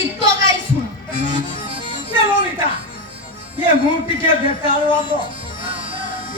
गीत गाई सुन ये मोनिका ये मुंह टिके बेतालो आबो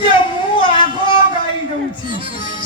ये मुंह आगो गाई दउछि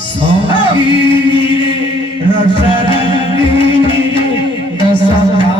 संगीनी रे रसरनी रे दसमा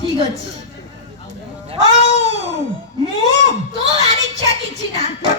ठीक अछि औ मु तो आनी इच्छा किछि ना तू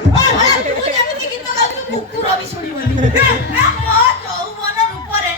जेमिति गीत गाउ कुकुर भी सुनिबनी मो यौवन रूपरे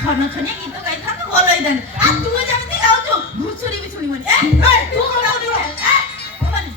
छन छने गीत गाइ थाक भलै देन आ तू जेमिति गाउ घुसुरी भी सुनिबनी ए तू गाउ ए भवानी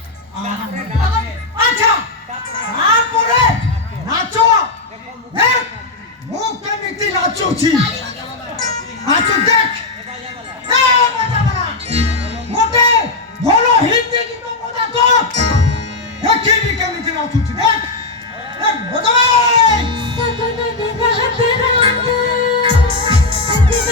अच्छा आ परे नाचो देख मु केमिति नाचुछि